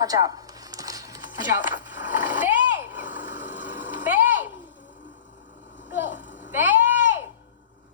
Watch out. Watch out. Babe! Babe! Babe!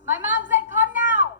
My mom said come now.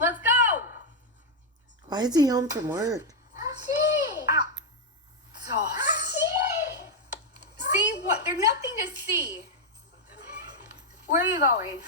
Let's go. Why is he home from work? Oh. See what? There's nothing to see. Where are you going?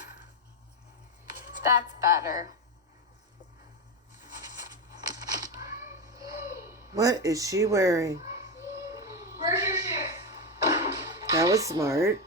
That's better. What is she wearing? Where's your shoe? That was smart.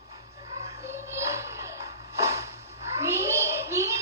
Mimi's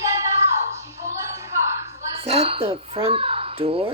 at the house. She told us to come. So let's Is that the front door?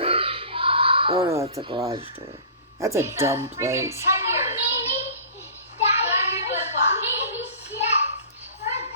Oh no, that's a garage door. That's a dumb place.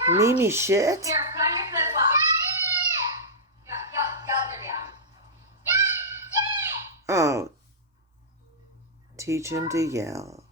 Mimi shit? Here, put on your flip-flops. Yell, your dad. Oh. Teach him to yell.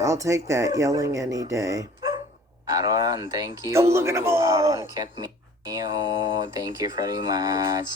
I'll take that yelling any day. Aaron, thank you. Oh, look at them all. Aaron, cat me. Thank you very much.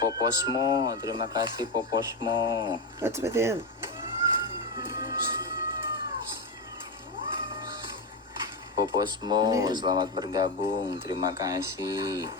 Popos mo. Terima kasih popos mo. What's with him? Popos mo. Selamat bergabung. Terima kasih.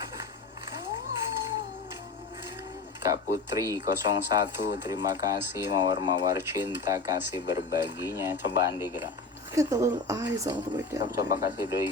Kak Putri 01, terima kasih. Mawar-mawar cinta kasih berbaginya. Coba Andi gerak. Look at the little eyes all the way down. Coba kasih doi.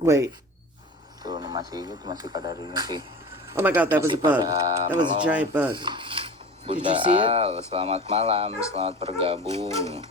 Wait. Tuh, masih pada ini sih. Oh my god, that was a bug. That was a giant bug. Did Bunda you see it? Al, selamat malam, selamat bergabung.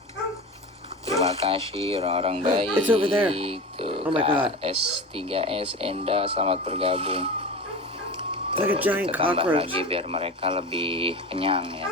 Terima kasih orang-orang baik. It's over there. Tuh, Oh my god. S3S Enda, selamat bergabung. It's like a giant Kita tambah cockroach. lagi biar mereka lebih kenyang ya.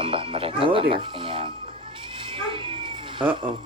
Mereka Oh, tambah dear. kenyang. Uh-oh.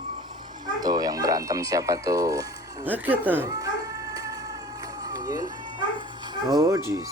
Tuh, yang berantem siapa tuh? Look at them. Oh, jeez.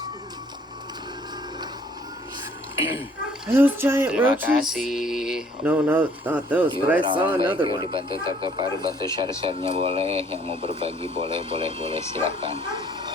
Are those giant Terima roaches? kasih. No, not those, but I saw another one. Dibantu tap-taparu, bantu share-share-nya boleh. Yang mau berbagi boleh, silahkan.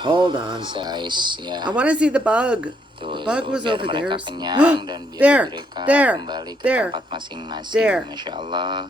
Hold on. Guys, ya. I want to see the bug. Tuh, The bug was biar over mereka there. kenyang dan biar mereka there, kembali ke there, tempat masing-masing. there. Masya Allah.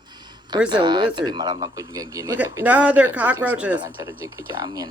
Where's the lizard? Tadi malam aku juga gini. Look at- tapi no, cuma they're 3 kucing cockroaches. sudah lancar rezeki, amin.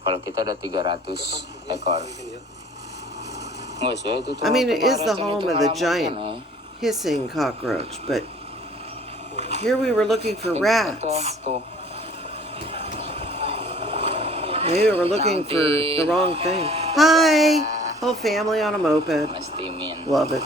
Kalau kita ada 300 ekor. Nggak usah, itu tuh I mean, it is the kemarin home itu of the halaman giant kan, ya. hissing cockroach, but here we were looking for rats. Tuh. Maybe we're looking for the wrong thing. Hi! Whole family on a moped. Mas Timin. Love it.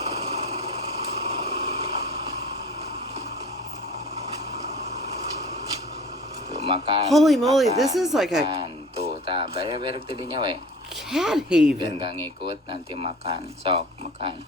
Tuh, makan. Holy moly, makan, this is like a makan. Tuh, beres tadinya, weh. cat Biar haven. nggak ngikut nanti makan. Sok, makan.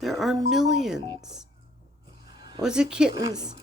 There are millions. Was it kittens?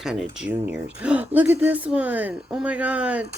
Kind of juniors. Look at this one. Oh my god.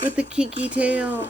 With the kinky tail.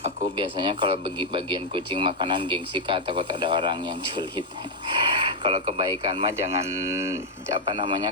Aku biasanya kalau bagian kucing makanan gengsi Kak, takut ada orang yang julid. Kalau kebaikan mah jangan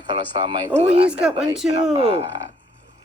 kalau selama itu Oh, he's Anda got one baik, too. kenapa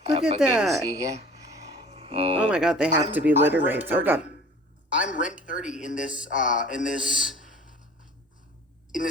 Look at that. gengsi ya? Oh my god, they have to be litter mates. Oh god. I'm ranked 30 in this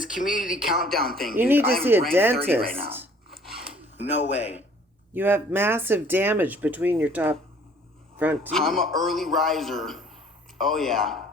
community countdown thing. You dude. need to I'm see a ranked 30 right now. dentist. No way. You have massive damage between your top front teeth. I'm an early riser. Oh yeah.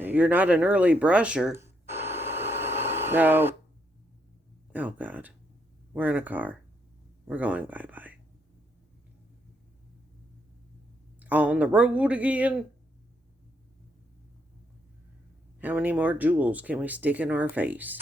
You're not an early brusher. No. Oh god. We're in a car. We're going bye-bye. On the road again. How many more jewels can we stick in our face?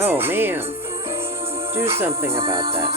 Oh man. Do something about that.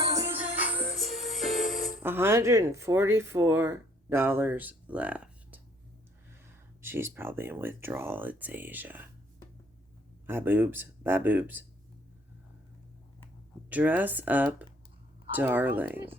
$144 left. She's probably in withdrawal. It's Asia. Bye boobs. Bye boobs. Dress up, darling.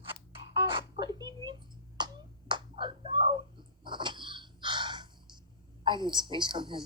I need space from him.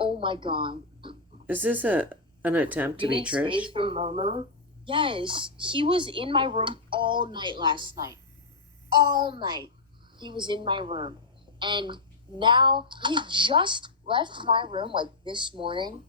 Oh my god. Is this an attempt to You be need space Trish? from Momo? Yes, he was in my room all night last night. All night. He was in my room. And now he just left my room like this morning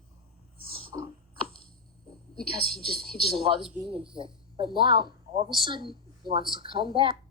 because he just loves being in here. But now all of a sudden he wants to come back.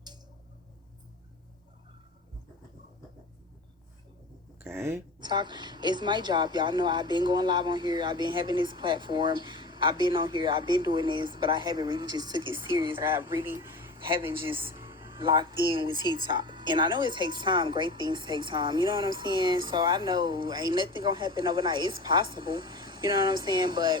Okay. Talk. It's my job. Y'all know I've been going live on here. I've been having this platform. I've been on here. I've been doing this, but I haven't really just took it serious. I really haven't just locked in with TikTok. And I know it takes time. Great things take time. You know what I'm saying? So I know ain't nothing gonna happen overnight. It's possible. You know what I'm saying? But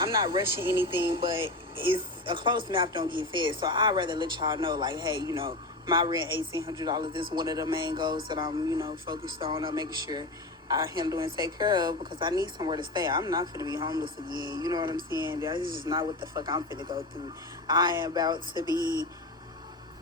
I'm not rushing anything. But it's a closed mouth don't get fed. So I'd rather let y'all know, like, hey, you know, my rent $1,800 is one of the main goals that I'm, you know, focused on. I'm making sure I handle and take care of because I need somewhere to stay. I'm not finna be homeless again. You know what I'm saying? That's just not what the fuck I'm finna go through. I am about to be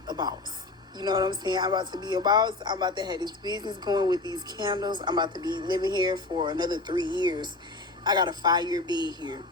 a boss. You know what I'm saying? I'm about to be a boss. I'm about to have this business going with these candles. I'm about to be living here for another 3 years. I got a 5-year bid here.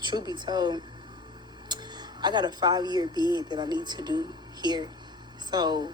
Truth be told, I got a 5-year bid that I need to do here. So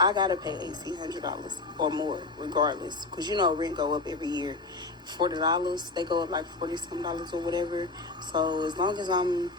I gotta pay $1,800 or more, regardless, because you know rent go up every year. $40, they go up like $40 or whatever. So as long as I'm,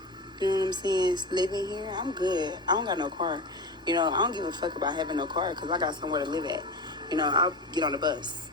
you know what I'm saying, living here, I'm good. I don't got no car. You know, I don't give a fuck about having no car because I got somewhere to live at. You know, I'll get on the bus.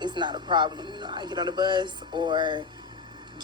It's not a problem. You know, I get on the bus or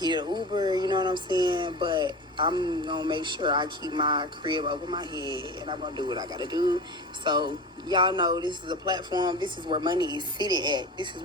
get an Uber, you know what I'm saying? But I'm gonna make sure I keep my crib over my head and I'm gonna do what I gotta do. So y'all know this is a platform. This is where money is sitting at. This is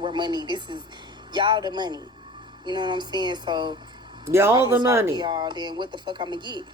y'all the money. You know what I'm saying? So Y'all if I the don't talk to money. y'all, then what the fuck I'm gonna get?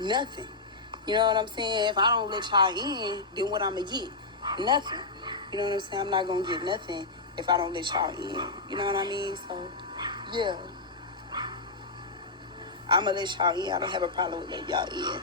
Nothing. You know what I'm saying? If I don't let y'all in, then what I'm gonna get? Nothing. You know what I'm saying? I'm not gonna get nothing if I don't let y'all in. You know what I mean? So yeah. I'm gonna let y'all in. I don't have a problem with letting y'all in.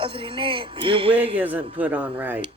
Other than that, Your wig isn't put on right.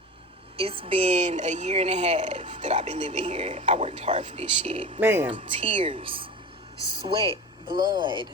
it's been a year and a half that I've been living here. I worked hard for this shit. Man. Tears, sweat, blood,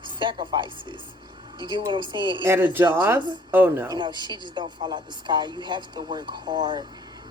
sacrifices. You get what I'm saying? It At a doesn't job? just, Oh, no. You know, shit just don't fall out the sky. You have to work hard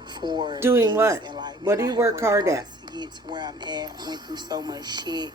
for Doing things what? in life. What do And you I have work worked hard at? to get to where I'm at. I went through so much shit.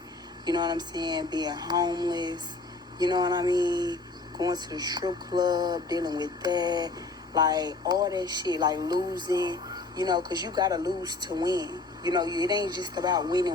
You know what I'm saying? Being homeless. You know what I mean? Going to the strip club, dealing with that. Like, all that shit. Like, losing. You know, because you got to lose to win. You know, it ain't just about winning,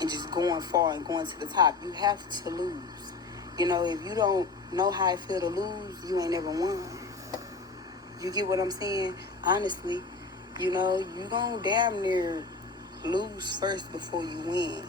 and just going far and going to the top. You have to lose. You know, if you don't know how it feel to lose, you ain't never won. You get what I'm saying? Honestly, you know, you gonna damn near lose first before you win.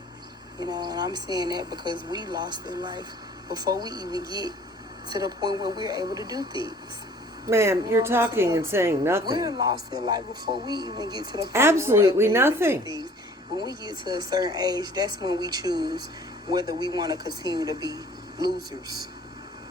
You know, and I'm saying that because we lost in life before we even get to the point where we're able to do things. Man, You you're know what I'm talking saying? and saying We're nothing. lost in life before we even get to the point Absolutely where we're able to do nothing. things. When we get to a certain age, that's when we choose whether we want to continue to be losers.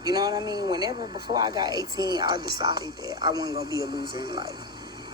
You know what I mean? Before I got 18, I decided that I wasn't going to be a loser in life.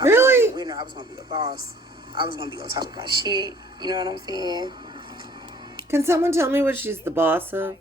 I was Really? going to be a winner. I was going to be a boss. I was going to be on top of my shit. You know what I'm saying? Can someone tell me what she's the boss of?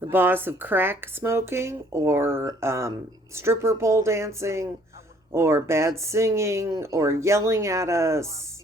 The boss of crack smoking or stripper pole dancing or bad singing or yelling at us?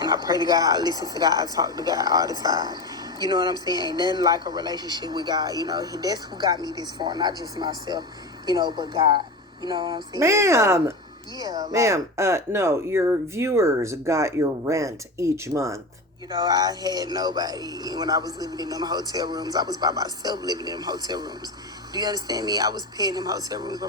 And I pray to God, I listen to God, I talk to God all the time. You know what I'm saying? Ain't nothing like a relationship with God. You know, that's who got me this far, not just myself, you know, but God. You know what I'm saying? Ma'am! So, yeah. Ma'am, no, your viewers got your rent each month. You know, I had nobody when I was living in them hotel rooms. I was by myself living in them hotel rooms. Do you understand me? I was paying them hotel rooms by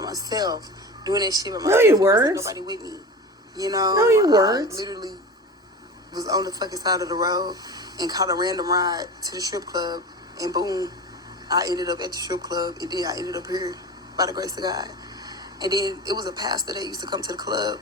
myself, doing that shit by myself. No, you There wasn't weren't. nobody with me. You know? No, you weren't. I literally was on the fucking side of the road and caught a random ride to the strip club, and boom, I ended up at the strip club, and then I ended up here by the grace of God. And then it was a pastor that used to come to the club.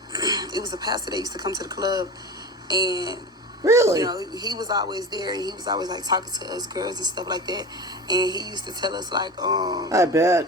And Really? you know, he was always there, and he was always like talking to us girls and stuff like that. And he used to tell us like, I bet.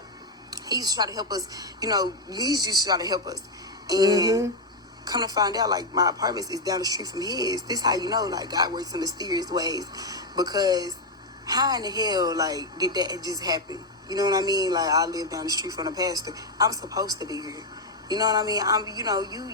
he used to try to help us. You know, he used to try to help us. And Mm-hmm. come to find out, like, my apartment is down the street from his. This how you know, like, God works in mysterious ways. Because how in the hell, like, did that just happen? You know what I mean? Like, I live down the street from the pastor. I'm supposed to be here. You know what I mean?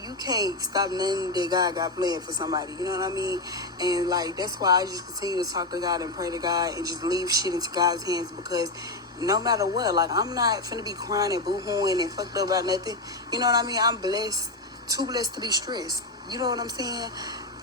You can't stop nothing that God got planned for somebody. You know what I mean? And, like, that's why I just continue to talk to God and pray to God and just leave shit into God's hands, because no matter what, like, I'm not finna be crying and boo-hooing and fucked up about nothing. You know what I mean? I'm blessed, too blessed to be stressed. You know what I'm saying?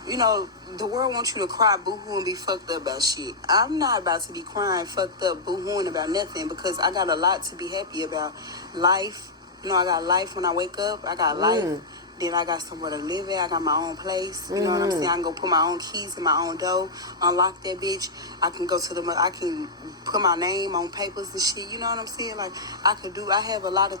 You know, the world wants you to cry, boo-hoo, and be fucked up about shit. I'm not about to be crying, fucked up, boo-hooing about nothing, because I got a lot to be happy about. Life, you know, I got life when I wake up. I got life. Then I got somewhere to live at. I got my own place. You know what I'm saying? I can go put my own keys in my own door, unlock that bitch. I can go to I can put my name on papers and shit. You know what I'm saying? Like, I have a lot of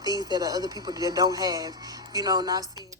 things that other people that don't have. You know, not saying.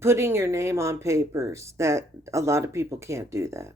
Putting your name on papers, that a lot of people can't do that.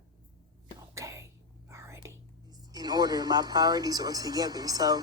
Okay, alrighty. In order, my priorities are together. So,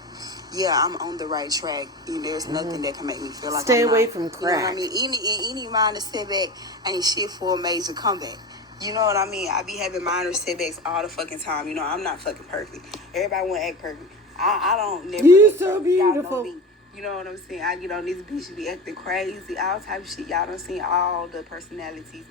yeah, I'm on the right track. There's nothing that can make me feel like Stay I'm away not. from You know crack. what I mean? Any minor setback ain't shit for a major comeback. You know what I mean? I be having minor setbacks all the fucking time. You know, I'm not fucking perfect. Everybody want to act perfect. I don't never. You act so perfect. Y'all know beautiful. me. You know what I'm saying? I get on this bitch, be acting crazy, all type of shit. Y'all done seen all the personalities,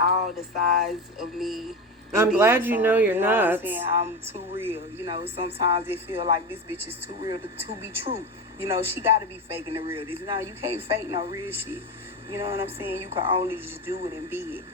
all the sides of me. I'm glad you know you're You know what I'm nuts. saying? I'm too real. You know, sometimes it feel like this bitch is too real to be true. You know, she got to be faking the realness. No, you can't fake no real shit. You know what I'm saying? You can only just do it and be it.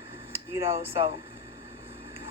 You know, so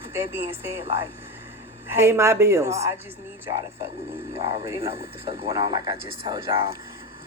with that being said, like, Pay my bills. You know, I just need y'all to fuck with me. You already know what the fuck going on. Like I just told y'all,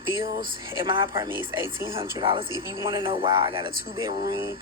bills at my apartment is $1,800. If you want to know why, I got a 2-bedroom,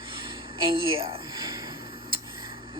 and yeah,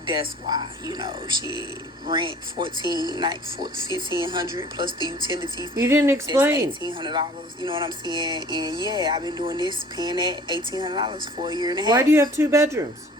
that's why. You know, shit, rent $1,500 plus the utilities. You didn't explain. That's $1,800. You know what I'm saying? And yeah, I've been doing this, paying that $1,800 for a year and a half. Why do you have 2 bedrooms?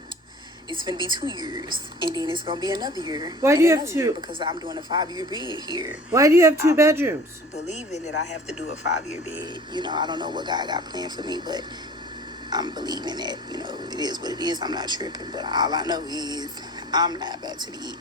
It's gonna be 2 years, and then it's gonna be another year. Why do you have 2? Because I'm doing a 5-year bid here. Why do you have 2 bedrooms? Believing that I have to do a 5-year bid. You know, I don't know what God got planned for me, but I'm believing that, you know, it is what it is. I'm not tripping, but all I know is I'm not about to be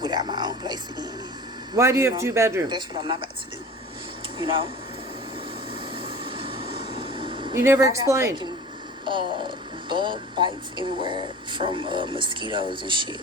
without my own place again. Why do you have 2 bedrooms? That's what I'm not about to do. You know? You never explained. Bug bites everywhere from mosquitoes and shit.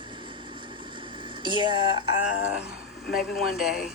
Yeah, maybe one day.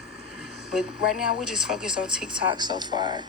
But right now we're just focused on TikTok so far,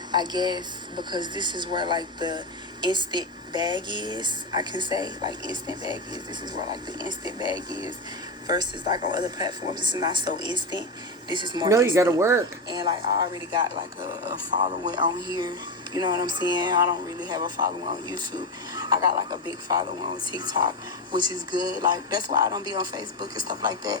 I guess, because this is where like the instant bag is, I can say. Like instant bag is. This is where like the instant bag is versus like on other platforms. This is not so instant. This is more No, you instant. gotta work. And like I already got like a following on here. You know what I'm saying? I don't really have a following on YouTube. I got like a big following on TikTok, which is good. Like that's why I don't be on Facebook and stuff like that.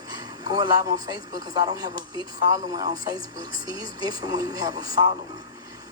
Going live on Facebook because I don't have a big following on Facebook. See, it's different when you have a following.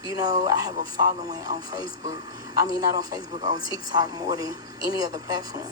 You know, I have a following on Facebook. I mean, not on Facebook, on TikTok more than any other platform.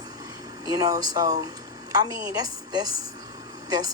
You know, so I mean that's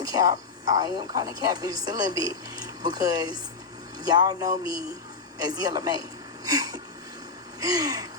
a cap. I am kind of capping just a little bit because y'all know me as YellaMae.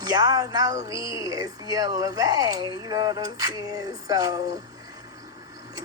Y'all know me as YellaMae. You know what I'm saying? So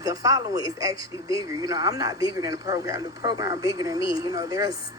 the follower is actually bigger. You know, I'm not bigger than the program. The program bigger than me. You know, there's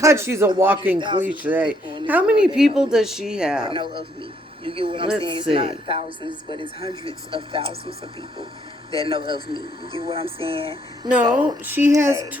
God, she's a walking cliche. How many people does she that have? know of me. You get what I'm Let's saying? see. It's not thousands, but it's hundreds of thousands of people that know of me. You get what I'm saying? No, So, she has hey, you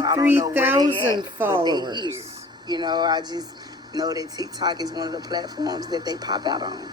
know, I don't know where they 23,000 at, but they here. followers. You know, I just know that TikTok is one of the platforms that they pop out on.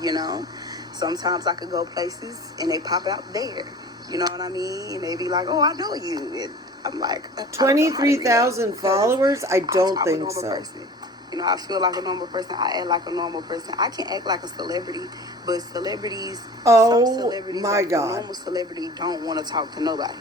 You know, sometimes I could go places and they pop out there. You know what I mean? And they be like, "Oh, I know you." And I'm like, 23,000 followers? I don't I'm a think normal so. person. You know, I feel like a normal person. I act like a normal person. I can act like a celebrity, but celebrities, Oh, some celebrities, my like God. the normal celebrity, don't want to talk to nobody.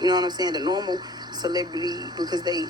You know what I'm saying? The normal celebrity, because they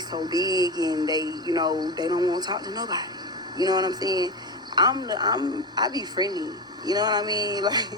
so big and they, you know, they don't want to talk to nobody. You know what I'm saying? I be friendly. You know what I mean? Like,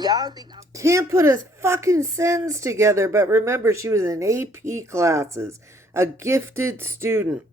y'all think I'm... Can't put a fucking sentence together, but remember, she was in AP classes. A gifted student.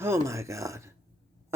Oh, my God.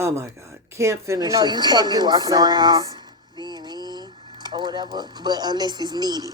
Oh my God. Can't finish You know, a you can't be fucking walking around sentence. being mean or whatever, but unless it's needed.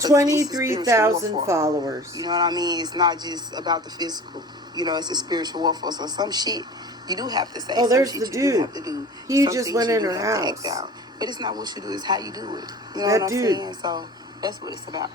23,000 followers. You know what I mean? It's not just about the physical. You know, it's a spiritual warfare. So some shit you do have to say. Oh, there's some the shit you do have dude. to do. He Some just things went you in do her have to house. act out. But it's not what you do, it's how you do it. You know That what I'm dude. saying? So that's what it's about.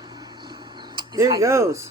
It's There how he you do it. goes.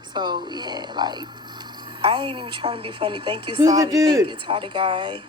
So yeah, like I ain't even trying to be funny. Thank you, Who the Sada. dude? Thank you, Tata Guy.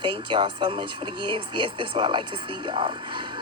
Thank y'all so much for the gifts. Yes, that's what I like to see, y'all.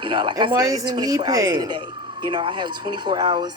You know, like And I why said, it's isn't he 24 hours in a paying? day. You know, I have 24 hours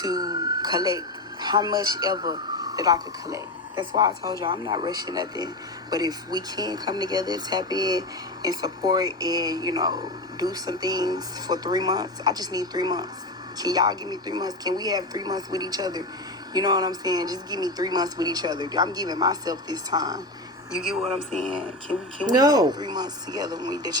to collect how much ever that I could collect. That's why I told y'all I'm not rushing nothing. But if we can come together, tap in and support and, you know, do some things for 3 months, I just need 3 months. Can y'all give me 3 months? Can we have 3 months with each other? You know what I'm saying? Just give me 3 months with each other. I'm giving myself this time. You get what I'm saying? Can we No. have 3 months together when that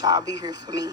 y'all be here for me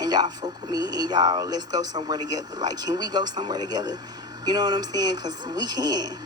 and y'all fuck with me and y'all let's go somewhere together? Like, can we go somewhere together? You know what I'm saying? Because we can.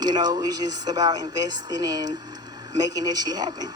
You know, it's just about investing and making that shit happen.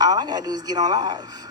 All I gotta do is get on live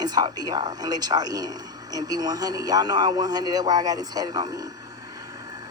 and talk to y'all and let y'all in and be 100. Y'all know I'm 100. That's why I got it tatted on me.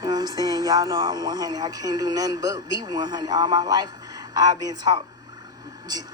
You know what I'm saying? Y'all know I'm 100. I can't do nothing but be 100. All my life, I've been taught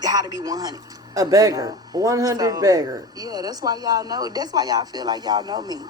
how to be 100. A beggar. You know? 100 So, beggar. yeah, that's why y'all know. That's why y'all feel like y'all know me.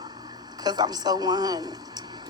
Because I'm so 100.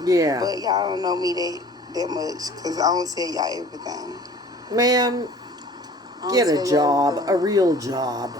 Yeah. But y'all don't know me that much. Because I don't tell y'all everything. Ma'am, I don't get a tell y'all job. everything. A real job.